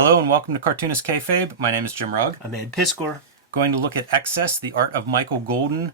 Hello and welcome to Cartoonist Kayfabe. My name is Jim Rugg. I'm Ed Piskor. Going to look at Excess, the art of Michael Golden.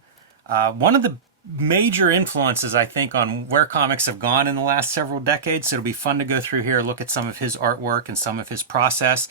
One of the major influences, I think, on where comics have gone in the last several decades. So it'll be fun to go through here, look at some of his artwork and some of his process.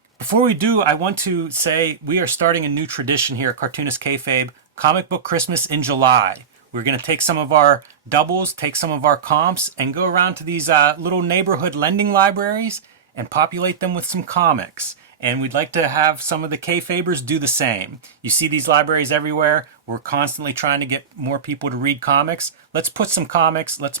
Before we do, I want to say we are starting a new tradition here at Cartoonist Kayfabe, Comic Book Christmas in July. We're going to take some of our doubles, take some of our comps, and go around to these little neighborhood lending libraries and populate them with some comics. And we'd like to have some of the Kayfabers do the same. You see these libraries everywhere. We're constantly trying to get more people to read comics. Let's put some comics. Let's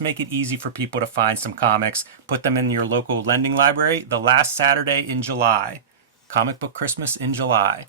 make it easy for people to find some comics. Put them in your local lending library the last Saturday in July. Comic Book Christmas in July.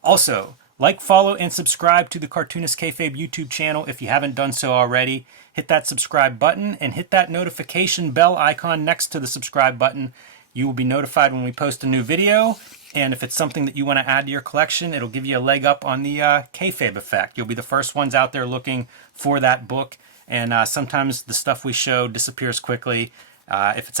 Also, like, follow, and subscribe to the Cartoonist Kayfabe YouTube channel if you haven't done so already. Hit that subscribe button and hit that notification bell icon next to the subscribe button. You will be notified when we post a new video, and if it's something that you want to add to your collection, it'll give you a leg up on the Kayfabe effect. You'll be the first ones out there looking for that book, and sometimes the stuff we show disappears quickly. If it's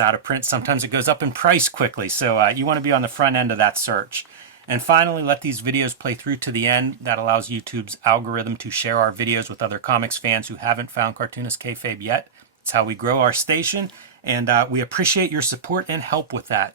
out of print, sometimes it goes up in price quickly, so you want to be on the front end of that search. And finally, let these videos play through to the end. That allows YouTube's algorithm to share our videos with other comics fans who haven't found Cartoonist Kayfabe yet. It's how we grow our station, and we appreciate your support and help with that.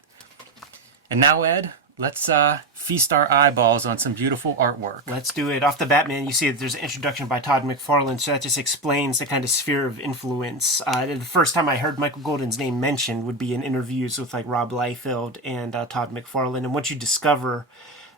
And now, Ed, let's feast our eyeballs on some beautiful artwork. Let's do it. Off the bat, man, you see that there's an introduction by Todd McFarlane, so that just explains the kind of sphere of influence. The first time I heard Michael Golden's name mentioned would be in interviews with like Rob Liefeld and Todd McFarlane. And once you discover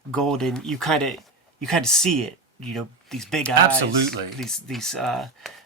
Golden, you kind of see it. You know, these big eyes, Absolutely. These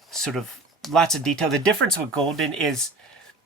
sort of lots of detail. The difference with Golden is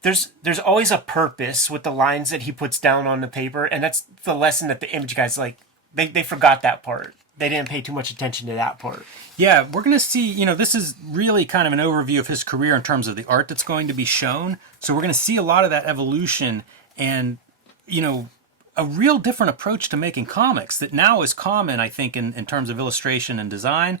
there's always a purpose with the lines that he puts down on the paper, and that's the lesson that the image guys, like, they forgot that part. They didn't pay too much attention to that part. Yeah, we're going to see, you know, this is really kind of an overview of his career in terms of the art that's going to be shown. So we're going to see a lot of that evolution and, you know, a real different approach to making comics that now is common, I think, in terms of illustration and design,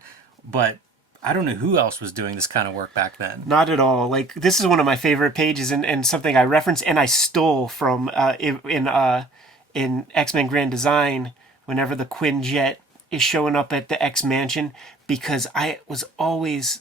but I don't know who else was doing this kind of work back then. Not at all. Like, this is one of my favorite pages and something I referenced and I stole from in X-Men Grand Design whenever the Quinjet is showing up at the X Mansion, because I was always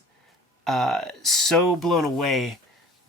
so blown away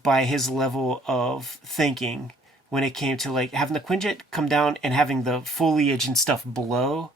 by his level of thinking when it came to like having the Quinjet come down and having the foliage and stuff below.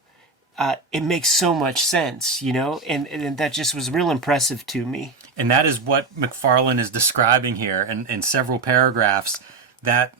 It makes so much sense, you know, and that just was real impressive to me. And that is what McFarlane is describing here in several paragraphs, that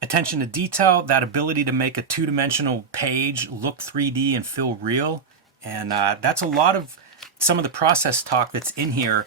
attention to detail, that ability to make a two-dimensional page look 3D and feel real. And that's a lot of some of the process talk that's in here,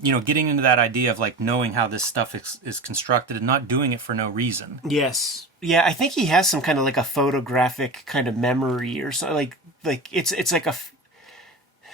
you know, getting into that idea of like knowing how this stuff is constructed and not doing it for no reason. Yes. Yeah, I think he has some kind of like a photographic kind of memory or something. Like it's like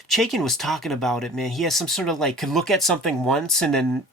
Chaykin was talking about it, man. He has some sort of like could look at something once and then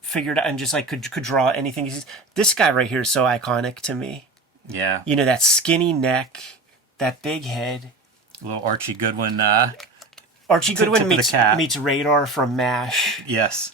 figure it out and just like could draw anything. He says, this guy right here is so iconic to me. Yeah. You know, that skinny neck, that big head. A little Archie Goodwin. Archie Goodwin Tip meets Radar from MASH. Yes.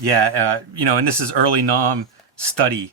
Yeah, you know, and this is early Nom study.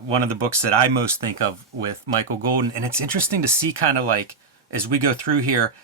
One of the books that I most think of with Michael Golden. And it's interesting to see kind of like, as we go through here,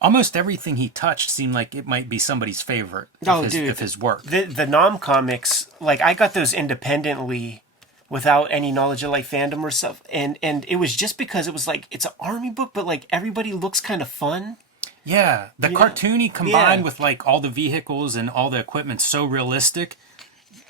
almost everything he touched seemed like it might be somebody's favorite of his work. The Nom comics, like I got those independently without any knowledge of like fandom or stuff. And it was just because it was like, it's an army book, but like everybody looks kind of fun. Yeah, the cartoony combined with like all the vehicles and all the equipment so realistic,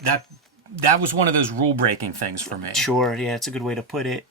that was one of those rule-breaking things for me. Sure, yeah, it's a good way to put it.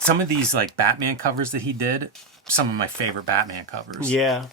Some of these like Batman covers that he did, some of my favorite Batman covers. Yeah.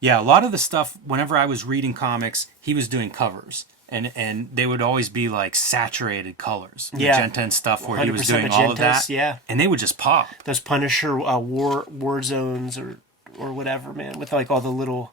Yeah, a lot of the stuff, whenever I was reading comics, he was doing covers. And they would always be like saturated colors. Yeah. Magenta and stuff where he was doing all of magentas, that. yeah. And they would just pop. Those Punisher war zones or whatever, man, with like all the little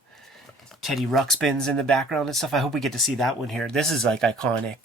Teddy Ruxpins in the background and stuff. I hope we get to see that one here. This is like iconic.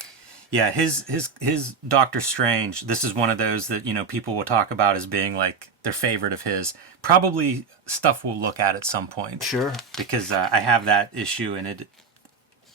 Yeah, his Doctor Strange, this is one of those that, you know, people will talk about as being like their favorite of his. Probably stuff we'll look at some point. Sure. Because I have that issue and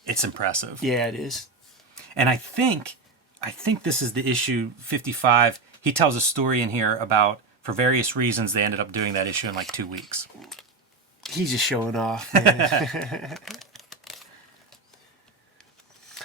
it's impressive. Yeah, it is. And I think this is the issue 55. he tells a story in here about, for various reasons, they ended up doing that issue in like 2 weeks. He's just showing off, man.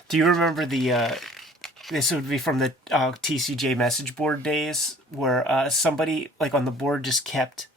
Do you remember this would be from the TCJ message board days, where somebody like on the board just kept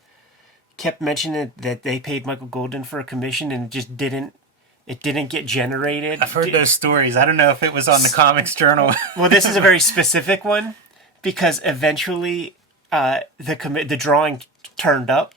mentioning that they paid Michael Golden for a commission and it didn't get generated? I've heard those stories. I don't know if it was on the Comics Journal. Well, this is a very specific one, because eventually the drawing turned up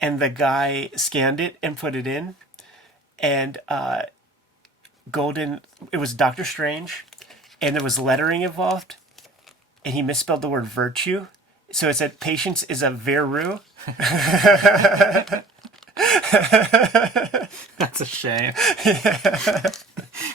and the guy scanned it and put it in, and Golden, it was Doctor Strange, and there was lettering involved, and he misspelled the word virtue, so it said patience is a veru. That's a shame.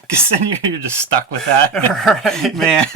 Because then you're just stuck with that. Right. Man.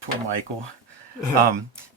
Poor Michael.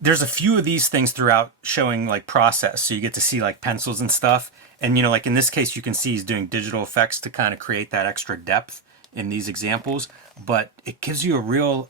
There's a few of these things throughout showing like process. So you get to see like pencils and stuff. And, like in this case, you can see he's doing digital effects to kind of create that extra depth in these examples. But it gives you a real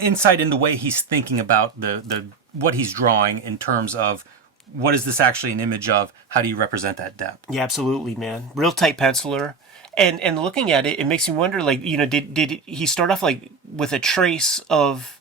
insight into the way he's thinking about the what he's drawing in terms of what is this actually an image of? How do you represent that depth? Yeah, absolutely, man. Real tight penciler. And looking at it, it makes me wonder, like, did he start off like with a trace of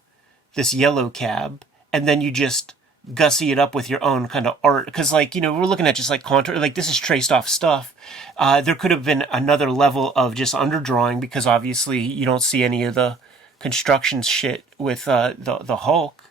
this yellow cab, and then you just gussy it up with your own kind of art? Because, like, we're looking at just like contour, like this is traced off stuff. There could have been another level of just underdrawing, because obviously you don't see any of the construction shit with the Hulk.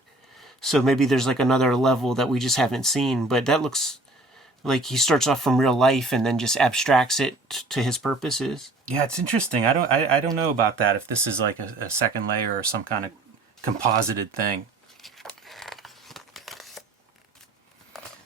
So maybe there's like another level that we just haven't seen. But that looks like he starts off from real life and then just abstracts it to his purposes. Yeah, it's interesting. I don't know about that, if this is like a second layer or some kind of composited thing.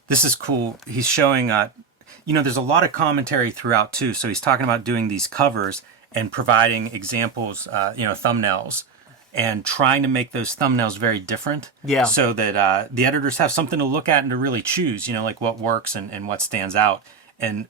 This is cool. He's showing, there's a lot of commentary throughout too. So he's talking about doing these covers and providing examples, thumbnails, and trying to make those thumbnails very different. Yeah. So that the editors have something to look at and to really choose, like what works and what stands out. And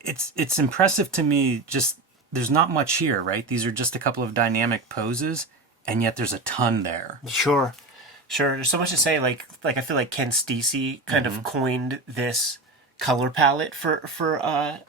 it's impressive to me, just there's not much here, right? These are just a couple of dynamic poses, and yet there's a ton there. Sure. There's so much to say. Like I feel like Ken Steacy kind of coined this color palette for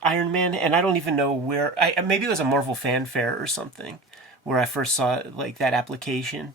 Iron Man, and I don't even know where. Maybe it was a Marvel Fanfare or something where I first saw like that application.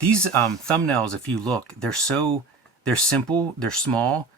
These thumbnails, if you look, they're simple, they're small.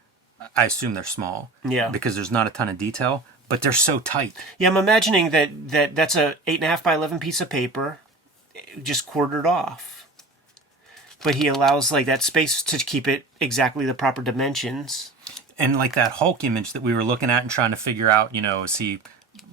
I assume they're small. Yeah. Because there's not a ton of detail, but they're so tight. Yeah, I'm imagining that's a 8.5 by 11 piece of paper, just quartered off. But he allows like that space to keep it exactly the proper dimensions. And like that Hulk image that we were looking at and trying to figure out,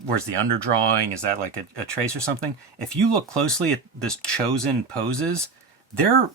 where's the underdrawing? Is that like a trace or something? If you look closely at this chosen poses, they're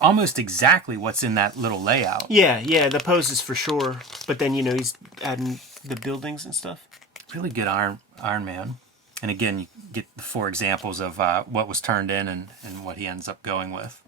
almost exactly what's in that little layout. Yeah, the poses for sure. But then, he's adding the buildings and stuff. Really good Iron Man. And again, you get the 4 examples of what was turned in and what he ends up going with.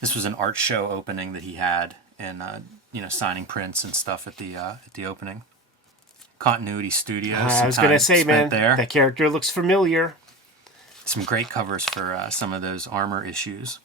This was an art show opening that he had, and signing prints and stuff at the opening. Continuity Studios. I was gonna say, man, there. That character looks familiar. Some great covers for some of those armor issues.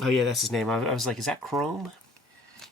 Oh yeah, that's his name. I was like, is that Chrome?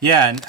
Yeah, and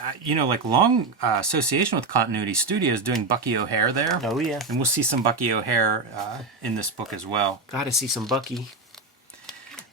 like long association with Continuity Studios, doing Bucky O'Hare there. Oh yeah, and we'll see some Bucky O'Hare in this book as well. Gotta see some Bucky.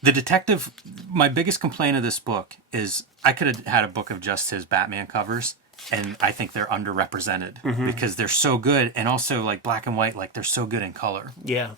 The detective, my biggest complaint of this book is I could have had a book of just his Batman covers, and I think they're underrepresented because they're so good, and also like black and white, like they're so good in color. Yeah.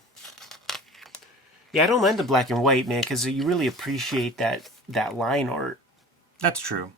Yeah, I don't mind the black and white, man, because you really appreciate that line art. That's true.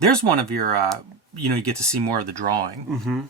There's one of your, you get to see more of the drawing. Mm-hmm.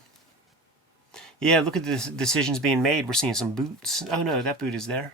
Yeah, look at the decisions being made. We're seeing some boots. Oh no, that boot is there.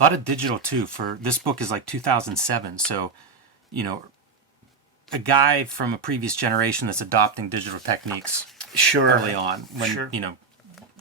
A lot of digital too. For this book is like 2007, so a guy from a previous generation that's adopting digital techniques early on. When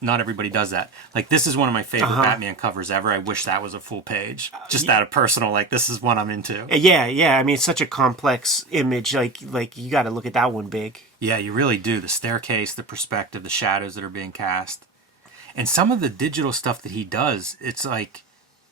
not everybody does that. Like this is one of my favorite Batman covers ever. I wish that was a full page. Just out of personal, like this is what I'm into. Yeah. I mean, it's such a complex image. Like you got to look at that one big. Yeah, you really do. The staircase, the perspective, the shadows that are being cast. And some of the digital stuff that he does, it's like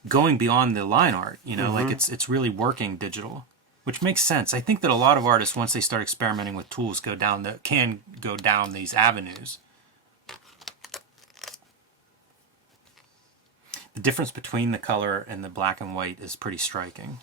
going beyond the line art, you know, like it's really working digital, which makes sense. I think that a lot of artists, once they start experimenting with tools, can go down these avenues. The difference between the color and the black and white is pretty striking.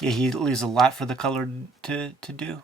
Yeah, he leaves a lot for the color to do.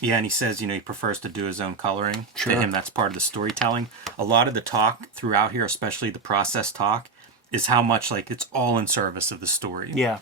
Yeah, and he says, you know, he prefers to do his own coloring. Sure. To him, that's part of the storytelling. A lot of the talk throughout here, especially the process talk, is how much, like, it's all in service of the story. Yeah.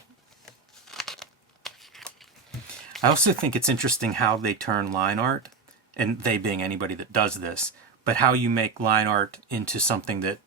I also think it's interesting how they turn line art, and they being anybody that does this, but how you make line art into something that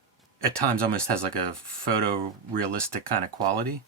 at times almost has like a photorealistic kind of quality.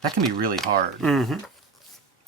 That can be really hard.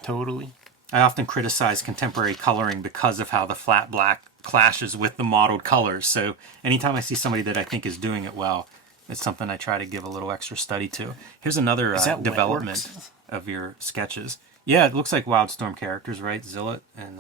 Totally. I often criticize contemporary coloring because of how the flat black clashes with the mottled colors. So anytime I see somebody that I think is doing it well, it's something I try to give a little extra study to. Here's another development of your sketches. Yeah, it looks like Wildstorm characters, right? Zillet and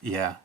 yeah.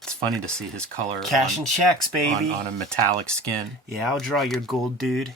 It's funny to see his color. Cash and checks, baby. On a metallic skin. Yeah, I'll draw your gold dude.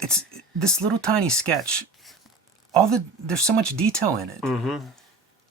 It's this little tiny sketch. There's so much detail in it.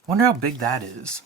Wonder how big that is.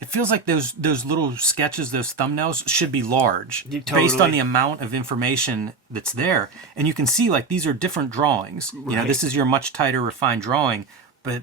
It feels like those little sketches, those thumbnails, should be large, based on the amount of information that's there. And you can see, like, these are different drawings. Right. You know, this is your much tighter, refined drawing, but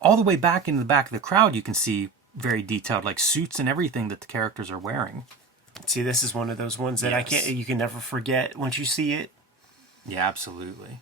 all the way back in the back of the crowd, you can see very detailed, like, suits and everything that the characters are wearing. See, this is one of those ones that you can never forget once you see it. Yeah, absolutely.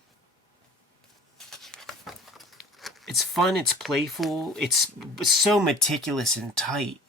It's fun, it's playful, it's so meticulous and tight.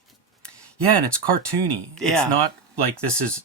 Yeah, and it's cartoony. Yeah. It's not like this is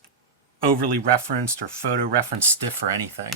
overly referenced or photo reference stiff or anything.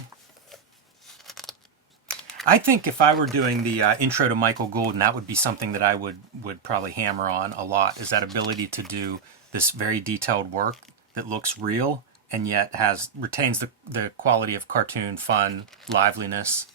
I think if I were doing the intro to Michael Golden, that would be something that I would probably hammer on a lot, is that ability to do this very detailed work that looks real and yet retains the quality of cartoon, fun, liveliness.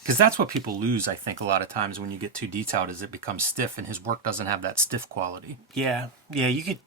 Because that's what people lose, I think, a lot of times when you get too detailed, is it becomes stiff, and his work doesn't have that stiff quality. Yeah, you could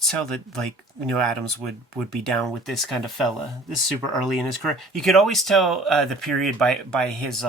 tell that, like, Adams would be down with this kind of fella. This is super early in his career. You could always tell the period by his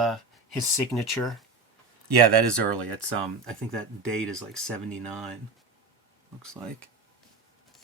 signature. Yeah, that is early. It's I think that date is like 79. Looks like.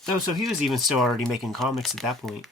Oh, so he was even still already making comics at that point.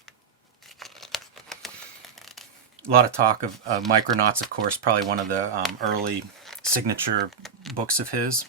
A lot of talk of Micronauts, of course, probably one of the early signature books of his.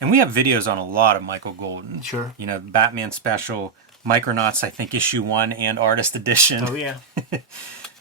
And we have videos on a lot of Michael Golden. Sure. You know, Batman Special, Micronauts, I think issue 1 and Artist Edition. Oh, yeah.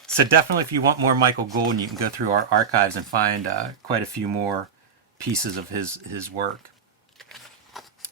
So definitely, if you want more Michael Golden, you can go through our archives and find quite a few more pieces of his work.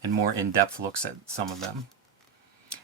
And more in-depth looks at some of them.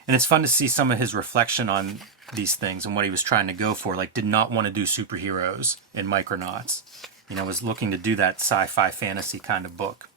And it's fun to see some of his reflection on these things and what he was trying to go for. Like, did not want to do superheroes in Micronauts. You know, was looking to do that sci-fi fantasy kind of book.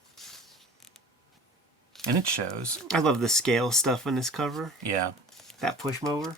And it shows. I love the scale stuff on this cover. Yeah. That push mower.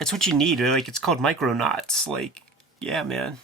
That's what you need. Like, it's called Micronauts. Like, yeah, man.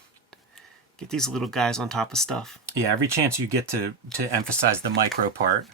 Get these little guys on top of stuff. Yeah, every chance you get to emphasize the micro part.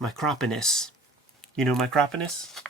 Microponus. You know Microponus?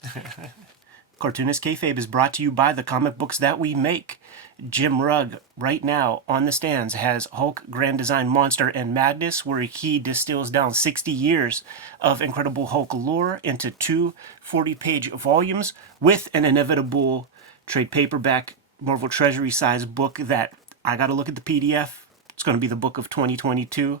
Cartoonist Kayfabe is brought to you by the comic books that we make. Jim Rugg, right now, on the stands, has Hulk Grand Design Monster and Madness, where he distills down 60 years of Incredible Hulk lore into two 40-page volumes with an inevitable trade paperback Marvel Treasury size book that I got to look at the PDF. It's going to be the book of 2022.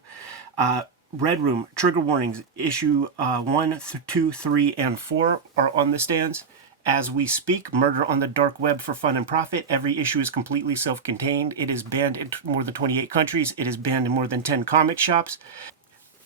Red Room, Trigger Warnings, issue 1, 2, 3, and 4 are on the stands. As we speak, Murder on the Dark Web for Fun and Profit. Every issue is completely self-contained. It is banned in more than 28 countries. It is banned in more than 10 comic shops.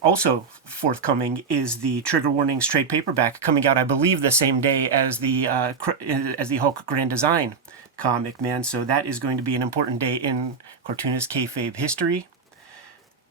Also forthcoming is the Trigger Warnings trade paperback, coming out, I believe, the same day as the Hulk Grand Design comic, man. So that is going to be an important day in Cartoonist Kayfabe history.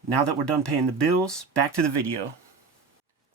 Now that we're done paying the bills, back to the video.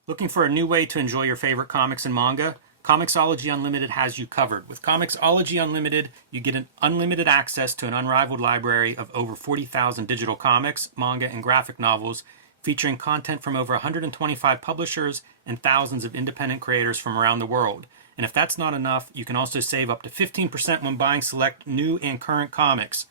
Looking for a new way to enjoy your favorite comics and manga? Comixology Unlimited has you covered. With Comixology Unlimited, you get an unlimited access to an unrivaled library of over 40,000 digital comics, manga, and graphic novels, featuring content from over 125 publishers and thousands of independent creators from around the world. And if that's not enough, you can also save up to 15% when buying select new and current comics.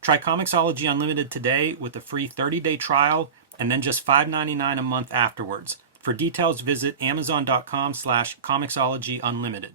Try Comixology Unlimited today with a free 30-day trial and then just $5.99 a month afterwards. For details, visit amazon.com/Comixology-Unlimited.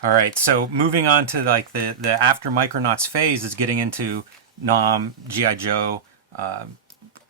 All right, so moving on to like the after Micronauts phase is getting into Nom, G.I. Joe. And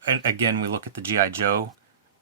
again, we look at the G.I. Joe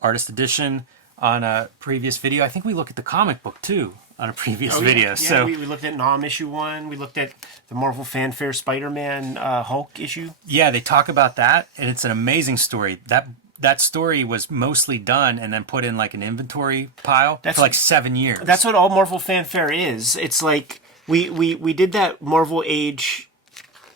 Artist Edition on a previous video. I think we look at the comic book too on a previous video. Yeah, so we looked at Nom issue 1. We looked at the Marvel Fanfare Spider-Man Hulk issue. yeah, they talk about that, and it's an amazing story. That story was mostly done and then put in like an inventory pile for like 7 years. That's what all Marvel Fanfare is. It's like we did that Marvel Age,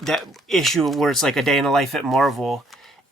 that issue where it's like a day in the life at Marvel,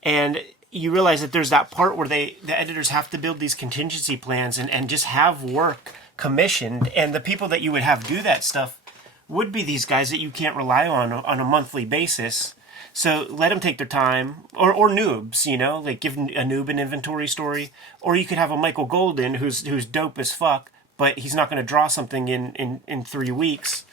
and you realize that there's that part where the editors have to build these contingency plans and just have work commissioned, and the people that you would have do that stuff would be these guys that you can't rely on a monthly basis. So let them take their time, or noobs, you know, like give a noob an inventory story, or you could have a Michael Golden who's dope as fuck, but he's not going to draw something in 3 weeks.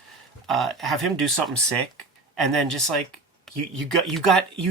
Have him do something sick, and then just like you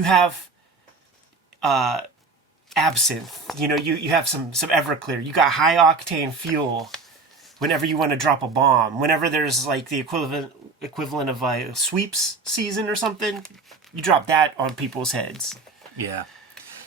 have absinthe, you know, you have some Everclear, you got high octane fuel. Whenever you want to drop a bomb, whenever there's like the equivalent of a sweeps season or something, you drop that on people's heads. Yeah.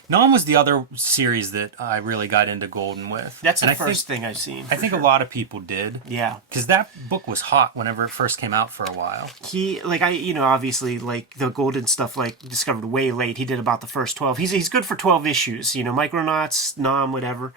Nom was the other series that I really got into Golden with. That's the first thing I've seen. I think a lot of people did. Yeah. Because that book was hot whenever it first came out for a while. Obviously, like the Golden stuff, like discovered way late. He did about the first 12. He's good for 12 issues, you know, Micronauts, Nom, whatever.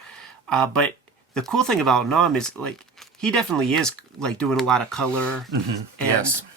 But the cool thing about Nom is like, he definitely is like doing a lot of color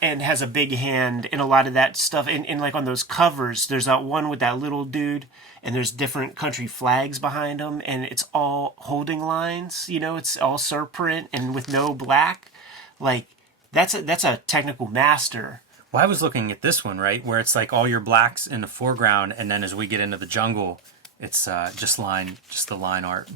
and has a big hand in a lot of that stuff. And like on those covers, there's that one with that little dude, and there's different country flags behind him, and it's all holding lines. You know, it's all surprint and with no black. Like that's a technical master. Well, I was looking at this one, right, where it's like all your blacks in the foreground, and then as we get into the jungle, it's just the line art.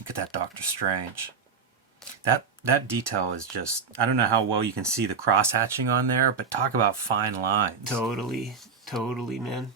Look at that Doctor Strange. That detail is just, I don't know how well you can see the cross hatching on there, but talk about fine lines. Totally, man.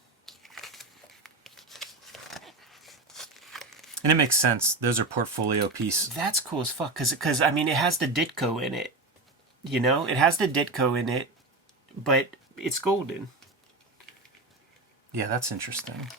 And it makes sense. Those are portfolio pieces. That's cool as fuck, because I mean, it has the Ditko in it. You know, it has the Ditko in it, but it's Golden. Yeah, that's interesting.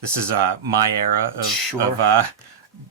This is my era of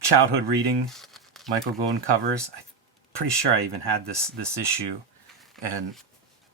childhood reading Michael Golden covers. I'm pretty sure I even had this issue. And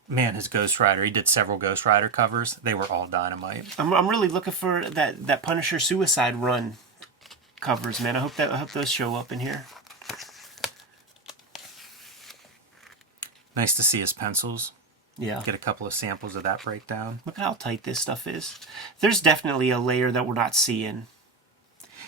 man, his Ghost Rider. He did several Ghost Rider covers. They were all dynamite. I'm really looking for that Punisher Suicide Run covers, man. I hope those show up in here. Nice to see his pencils. Yeah. Get a couple of samples of that breakdown. Look at how tight this stuff is. There's definitely a layer that we're not seeing.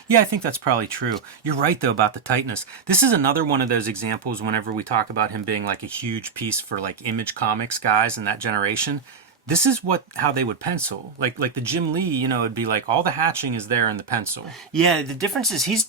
Yeah, I think that's probably true. You're right, though, about the tightness. This is another one of those examples whenever we talk about him being like a huge piece for like Image Comics guys in that generation. This is how they would pencil. Like the Jim Lee, you know, it'd be like all the hatching is there in the pencil. Yeah, the difference is he's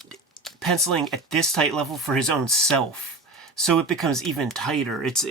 penciling at this tight level for his own self. So it becomes even tighter. It's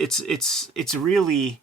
really...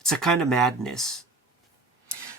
It's a kind of madness.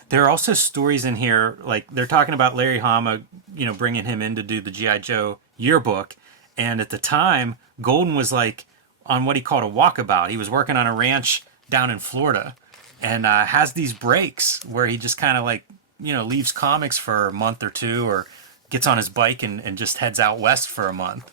There are also stories in here, like they're talking about Larry Hama, you know, bringing him in to do the G.I. Joe yearbook. And at the time, Golden was like on what he called a walkabout. He was working on a ranch down in Florida and has these breaks where he just kind of like, you know, leaves comics for a month or two or gets on his bike and just heads out west for a month.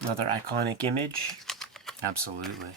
Another iconic image. Absolutely.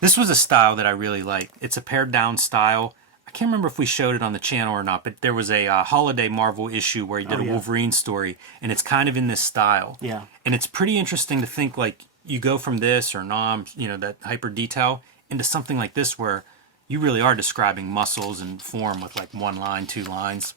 This was a style that I really liked. It's a pared down style. I can't remember if we showed it on the channel or not, but there was a holiday Marvel issue where he did a Wolverine story, and it's kind of in this style. Yeah. And it's pretty interesting to think like you go from this or Nom, you know, that hyper detail into something like this where you really are describing muscles and form with like one line, two lines,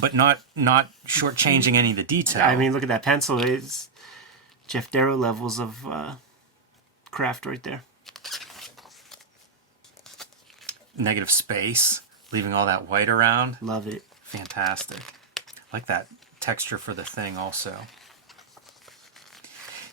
but not shortchanging any of the detail. I mean, look at that pencil. It's Jeff Darrow levels of craft right there. Negative space, leaving all that white around. Love it. Fantastic. Like that texture for the thing also.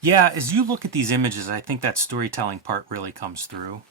Yeah, as you look at these images, I think that storytelling part really comes through.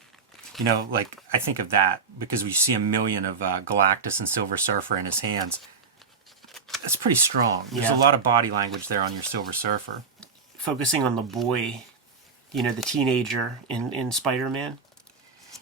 You know, like, I think of that because we see a million of Galactus and Silver Surfer in his hands. That's pretty strong. There's a lot of body language there on your Silver Surfer. Focusing on the boy, you know, the teenager in Spider-Man.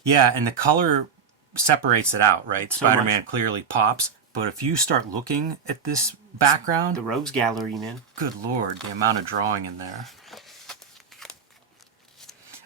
Yeah, and the color separates it out, right? So Spider-Man much. clearly pops, but if you start looking at this background, The Rogues Gallery, man. good lord, the amount of drawing in there.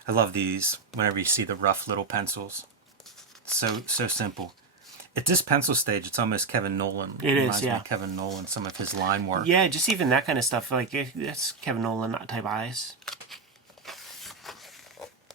I love these whenever you see the rough little pencils. So simple. At this pencil stage, it's almost Kevin Nolan. It is, Reminds me yeah. of Kevin Nolan, some of his line work. Yeah, just even that kind of stuff. Like, that's Kevin Nolan type eyes.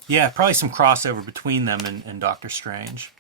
Yeah, probably some crossover between them and Doctor Strange.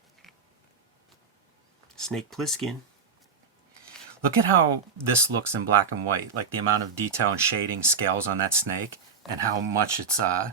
Snake Plissken. Look at how this looks in black and white, like the amount of detail and shading scales on that snake, and how much it's, I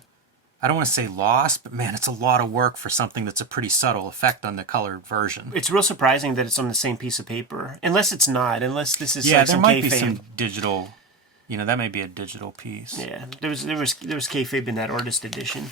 don't want to say lost, but man, it's a lot of work for something that's a pretty subtle effect on the colored version. It's real surprising that it's on the same piece of paper. Unless it's not. Unless this is Yeah, like there some might be kayfabe. some digital, you know, that may be a digital piece. Yeah, there was kayfabe in that artist edition.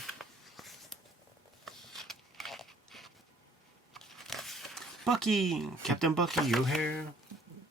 Bucky, Captain Bucky O'Hare.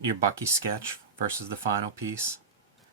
Your Bucky sketch versus the final piece.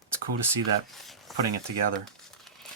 It's cool to see that, putting it together.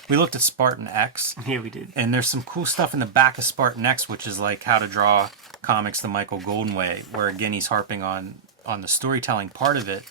We looked at Spartan X, Yeah, we did. and there's some cool stuff in the back of Spartan X, which is like how to draw comics the Michael Golden way, where again he's harping on the storytelling part of it,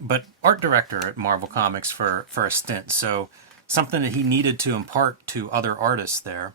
but art director at Marvel Comics for a stint, so something that he needed to impart to other artists there.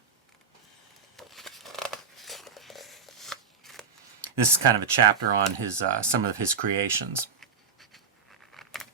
This is kind of a chapter on his some of his creations.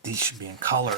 These should be in color.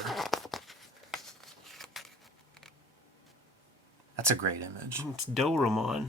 That's a great image. It's Doraemon.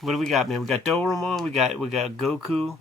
What do we got, man? We got Doraemon. We got Goku.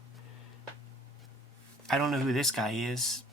I don't know who this guy is.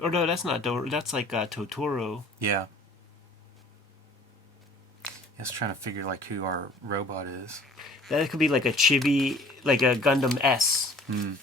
Or no, that's not Doraemon. That's like Totoro. Yeah. I was trying to figure like who our robot is. That could be like a chibi, like a Gundam S. And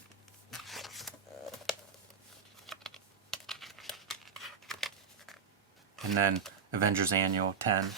then Avengers Annual 10.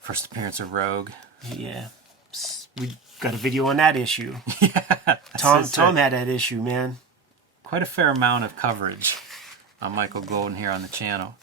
First appearance of Rogue. Yeah. We got a video on that issue. Yeah. Tom had that issue, man. Quite a fair amount of coverage on Michael Golden here on the channel.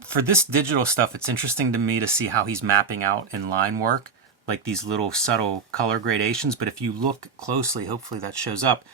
For this digital stuff, it's interesting to me to see how he's mapping out in line work, like these little subtle color gradations. But if you look closely, hopefully that shows up,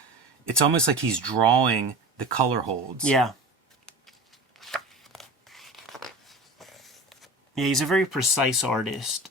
it's almost like he's drawing the color holds. Yeah. Yeah, he's a very precise artist.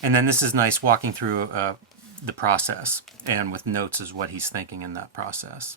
And then this is nice walking through the process and with notes is what he's thinking in that process.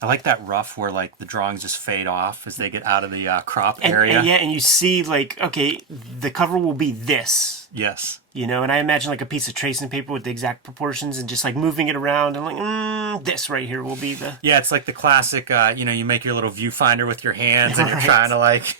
I like that rough where like the drawings just fade off as they get out of the crop area. And you see like, okay, the cover will be this, Yes. you know, and I imagine like a piece of tracing paper with the exact proportions and just like moving it around and like, this right here will be the... Yeah, it's like the classic, you know, you make your little viewfinder with your hands and you're Right. trying to like,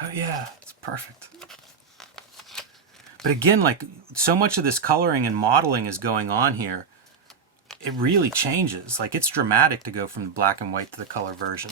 oh yeah, it's perfect. But again, like so much of this coloring and modeling is going on here. It really changes. Like it's dramatic to go from the black and white to the color version.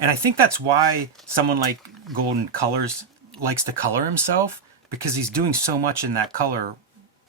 And I think that's why someone like Golden Colors likes to color himself, because he's doing so much in that color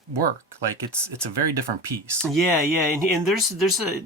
work. Like it's a very different piece. Yeah, and there's a...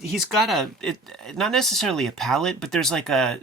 He's got not necessarily a palette, but there's like a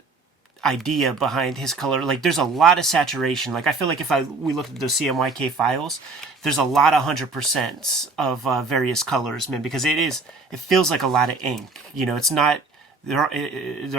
idea behind his color. Like there's a lot of saturation. Like I feel like if we looked at those CMYK files, there's a lot of 100% of various colors, man, because it feels like a lot of ink. You know, it's not, there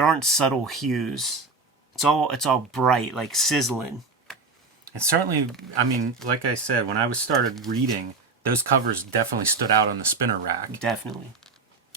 aren't subtle hues. It's all bright, like sizzling. And certainly, I mean, like I said, when I started reading, those covers definitely stood out on the spinner rack. Definitely.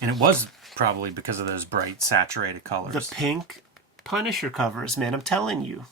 And it was probably because of those bright, saturated The colors. pink Punisher covers, man, I'm telling you.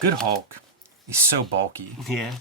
Good Hulk. He's so bulky. Yeah.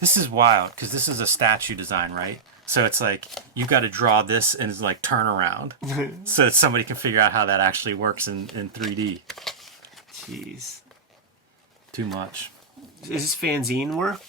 This is wild, because this is a statue design, right? So it's like, you got to draw this and it's like turn around. So that somebody can figure out how that actually works in 3D. Jeez. Too much. Is this fanzine work?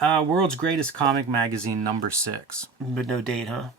World's Greatest Comic Magazine, number 6. But no date, huh?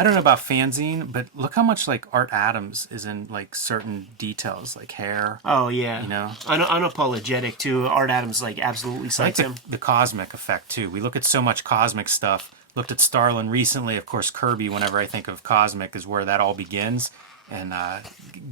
I don't know about fanzine, but look how much like Art Adams is in like certain details, like hair. Oh, yeah. You know? Unapologetic, too. Art Adams, like, absolutely I like cites him. the cosmic effect too. We look at so much cosmic stuff. Looked at Starlin recently, of course. Kirby, whenever I think of cosmic, is where that all begins. And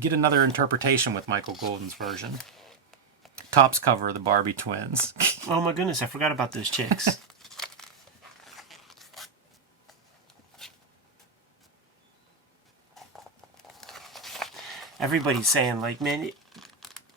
get another interpretation with Michael Golden's version. Topps cover of the Barbie twins. Oh, my goodness. I forgot about those chicks. Everybody's saying, like, man, you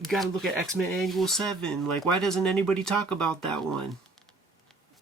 gotta look at X-Men Annual 7. Like, why doesn't anybody talk about that one?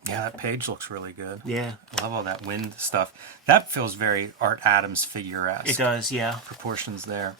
Yeah, that page looks really good. Yeah. I love all that wind stuff. That feels very Art Adams figure-esque. It does, yeah. Proportions there.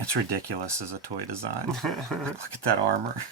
It's ridiculous as a toy design. Look at that armor.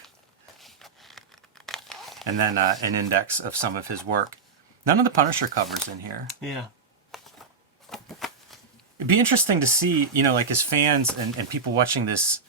And then an index of some of his work. None of the Punisher covers in here. Yeah. It'd be interesting to see, you know, like as fans and people watching this,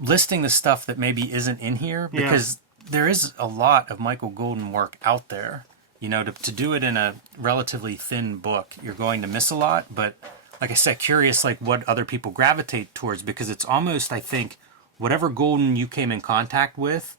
listing the stuff that maybe isn't in here, because there is a lot of Michael Golden work out there. You know, to do it in a relatively thin book, you're going to miss a lot. But like I said, curious like what other people gravitate towards, because it's almost, I think, whatever Golden you came in contact with,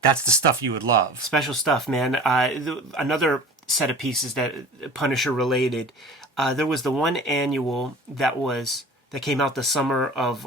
that's the stuff you would love. Special stuff, man. Another set of pieces that Punisher related. There was the one annual that came out the summer of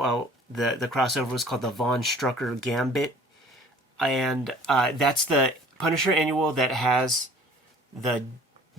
the crossover was called the Von Strucker Gambit, and that's the Punisher annual that has the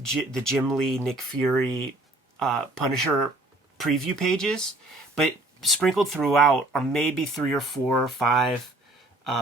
Jim Lee, Nick Fury, Punisher preview pages, but sprinkled throughout are maybe 3 or 4 or 5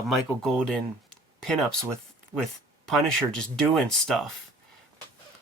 Michael Golden pinups with Punisher just doing stuff.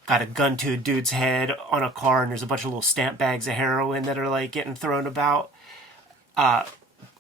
Got a gun to a dude's head on a car, and there's a bunch of little stamp bags of heroin that are like getting thrown about.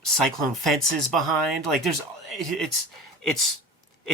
Cyclone fences behind. Like it's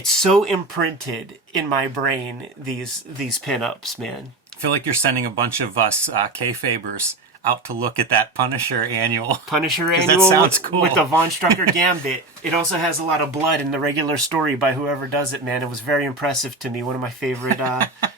so imprinted in my brain, these pinups, man. I feel like you're sending a bunch of us Kayfabers out to look at that Punisher annual. Punisher that annual sounds cool. with the Von Strucker Gambit. It also has a lot of blood in the regular story by whoever does it, man. It was very impressive to me. One of my favorite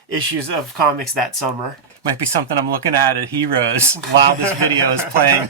issues of comics that summer. Might be something I'm looking at Heroes while this video is playing.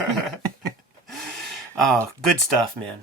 Oh, good stuff, man.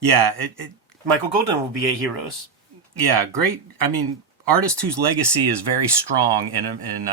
Yeah, Michael Golden will be at Heroes. Yeah, great. I mean, artist whose legacy is very strong in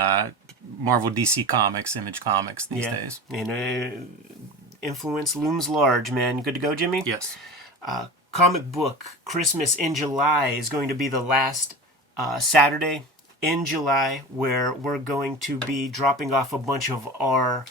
Marvel, DC Comics, Image Comics these days. And influence looms large, man. Good to go, Jimmy? Yes. Comic book Christmas in July is going to be the last Saturday in July, where we're going to be dropping off a bunch of our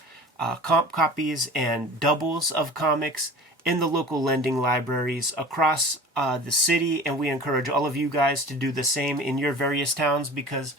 comp copies and doubles of comics in the local lending libraries across the city, and we encourage all of you guys to do the same in your various towns, because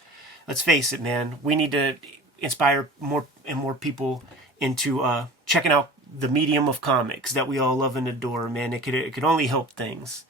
let's face it, man, we need to inspire more and more people into checking out the medium of comics that we all love and adore, man. It could only help things.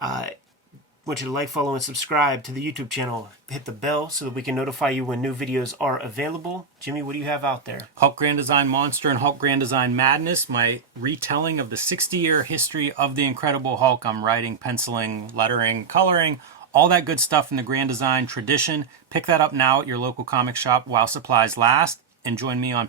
Want you to like, follow, and subscribe to the YouTube channel. Hit the bell so that we can notify you when new videos are available. Jimmy, what do you have out there? Hulk Grand Design Monster and Hulk Grand Design Madness, my retelling of the 60-year history of the Incredible Hulk. I'm writing, penciling, lettering, coloring, all that good stuff in the Grand Design tradition. Pick that up now at your local comic shop while supplies last. And join me on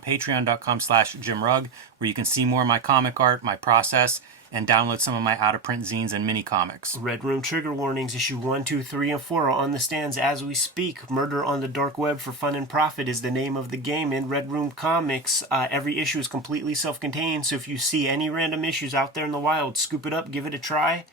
patreon.com/JimRugg, where you can see more of my comic art, my process, and download some of my out-of-print zines and mini comics. Red Room Trigger Warnings, issue 1, 2, 3, and 4 are on the stands as we speak. Murder on the Dark Web for Fun and Profit is the name of the game in Red Room Comics. Every issue is completely self-contained, so if you see any random issues out there in the wild, scoop it up, give it a try.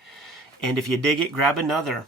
And if you dig it, grab another.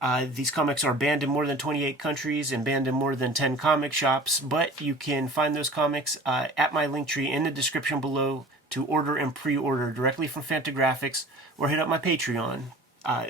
These comics are banned in more than 28 countries and banned in more than 10 comic shops, but you can find those comics at my link tree in the description below to order and pre-order directly from Fantagraphics, or hit up my Patreon,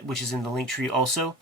which is in the link tree also.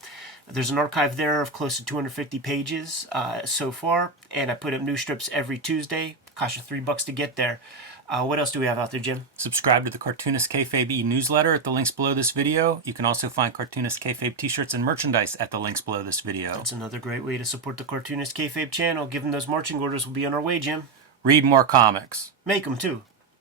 There's an archive there of close to 250 pages so far, and I put up new strips every Tuesday. Cost you $3 to get there. What else do we have out there, Jim? Subscribe to the Cartoonist Kayfabe e-newsletter at the links below this video. You can also find Cartoonist Kayfabe t-shirts and merchandise at the links below this video. That's another great way to support the Cartoonist Kayfabe channel. Given those marching orders will be on our way, Jim. Read more comics. Make them, too.